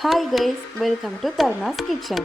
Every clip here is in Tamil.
Hi guys, welcome to Tarna's kitchen.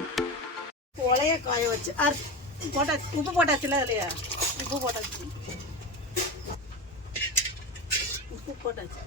ஒலைய காய வச்சு போட்டா உப்பு போட்டாச்சுல இல்லையா? உப்பு போட்டாச்சு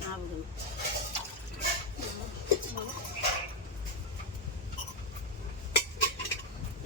ஞாபகம்.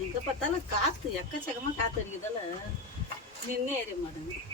எங்கே பார்த்தாலும் காற்று எக்கச்சக்கமாக காற்று அடிக்கிறதால நின்று ஏறிய மாட்டேங்குது.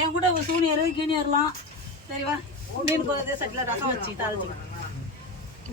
என் கூட சூனியர் கீனியர்லாம் சரிவா. மீன் போகிறதே சட்டியில் ரசம் வச்சு தாளிச்சிக்கலாம்.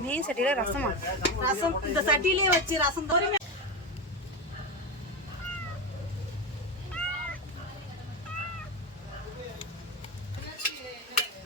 மீன் சட்டியில் ரசமா? ரசம் இந்த சட்டியிலே வச்சு ரசம் தோறி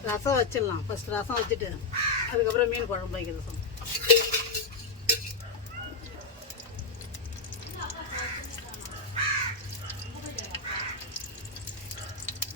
ரசம் வச்சிடலாம். ஃபர்ஸ்ட் ரசம் வச்சுட்டு அதுக்கப்புறம் மீன் குழம்பு வைக்க ரசம்.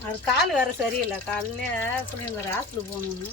அது கால் வேறு சரியில்லை. காலையிலே சொல்லியிருந்தாரு ஹாஸ்பிட்டலுக்கு போகணுன்னு.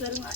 சரிங்க,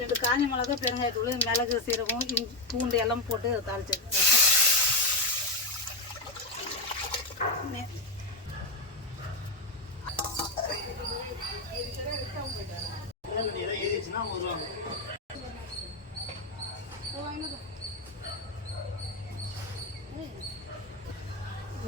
2 காஞ்ச மிளகா, பெருங்காயத்தூள், மிளகு, சீரகம், பூண்டு எல்லாம் போட்டு தாளிச்சு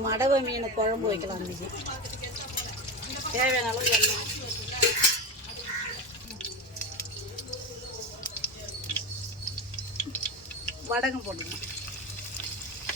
மடவை மீன் குழம்பு வைக்கலாம். இன்னைக்கு தேவையான அளவு எண்ணெய், வடகம் போட்டுக்கணும்,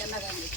எண்ணெய் காஞ்சி.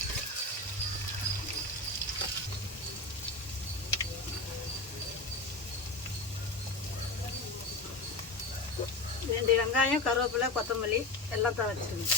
ரெண்டு வெங்காயம், கருவேப்பிலை, கொத்தமல்லி எல்லாம் தழைச்சிக்கணும்.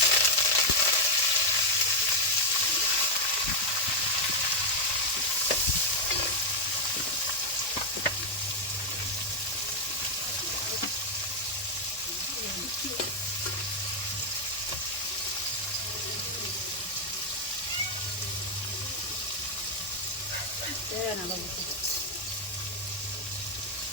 தேவையான அளவு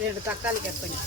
2 தக்காளி கட் பண்ணி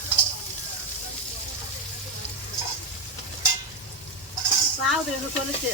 சாப்பிட்டு என்ன சொல்லிச்சு.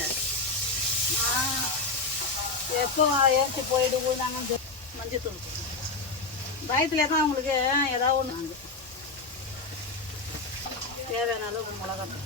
எப்போ ஏற்றி போயிட்டு போயிட்டாங்க. மஞ்சத்தூள் பயத்தில் தான் அவங்களுக்கு ஏதாவது ஒன்று வாங்க. தேவையான அளவுக்கு மிளகாத்தூள்,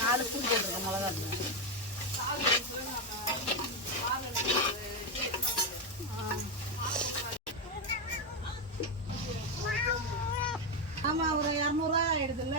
4 ஸ்பூன் போட்டிருக்கேன் மிளகாத்தூள். ஆமாம், ஒரு 200 ஆகிடுதுல்ல.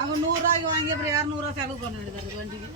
அவன் 100 ரூபாய்க்கு வாங்கி அப்புறம் 200 செலவு பண்ண வேண்டியது வண்டிக்கு.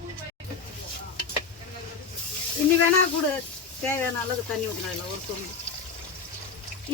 இன்னி வேணா கூட தேவையான அளவுக்கு தண்ணி ஊற்றினா இல்லை ஒரு சொம்பு.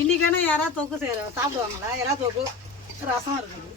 இன்னைக்கு வேணா யாராவது தொக்கு சாப்பிடுவாங்களா? யாராவது தொக்கு ரசம் இருக்குது.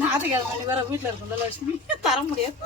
ஞாயிற்றுக்கிழமை வேற வீட்டில் இருக்கும்ல லட்சுமி, தர முடியாது.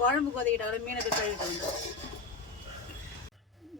குழம்பு கொதிக்கிட்ட மீனை போய் கழுவிட்டு வந்தேன்.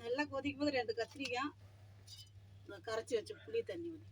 நல்லா கொதிக்கும் போது 2 கத்திரிக்காய் கரைச்சி வச்சு புளி தண்ணி ஊற்றி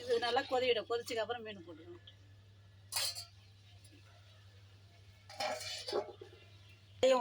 இது நல்லா கொதிச்சுக்கு அப்புறம் மீன் போட்டுக்கணும்.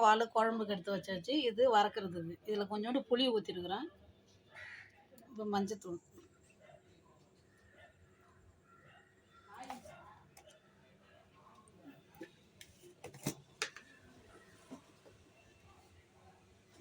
வாழை குழம்புக்கு எடுத்து வச்சாச்சு. இது வறக்கிறது. இதில் கொஞ்சோண்டு புளி ஊற்றிருக்குறேன். இப்போ மஞ்சத்தூள்,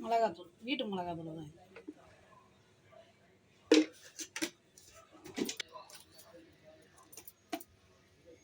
மிளகாத்தூள், வீட்டு மிளகாத்தூள் தான்.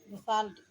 இந்த சால்ட்டு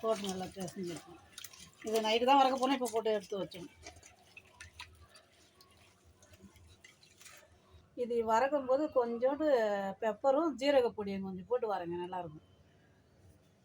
போட்டு நல்லா பிசைஞ்சிருக்கோம். இது நைட்டு தான் வறக்க போனால் இப்போ போட்டு எடுத்து வச்சோம். இது வறக்கும் போது கொஞ்சோண்டு பெப்பரும் ஜீரக பொடியும் கொஞ்சம் போட்டு வரங்க, நல்லாயிருக்கும்.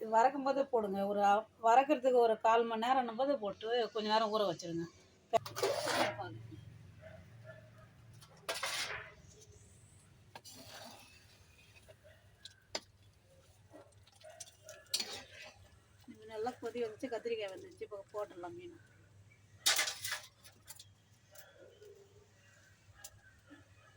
இது வறக்கும் போது போடுங்க. வறக்கிறதுக்கு ஒரு 1/4 மணி நேரம்னும் போது போட்டு கொஞ்ச நேரம் ஊற வச்சுருங்க. நல்லா கொதி வந்துச்சு, கத்திரிக்காய் வந்துச்சு, இப்போ போட்டுடலாம் மீன்.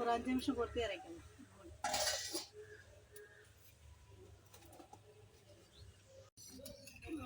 ஒரு 5 நிமிஷம் பொறுத்து இறக்கணும்.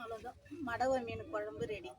அவ்வளோதான், மடவை மீன் குழம்பு ரெடி.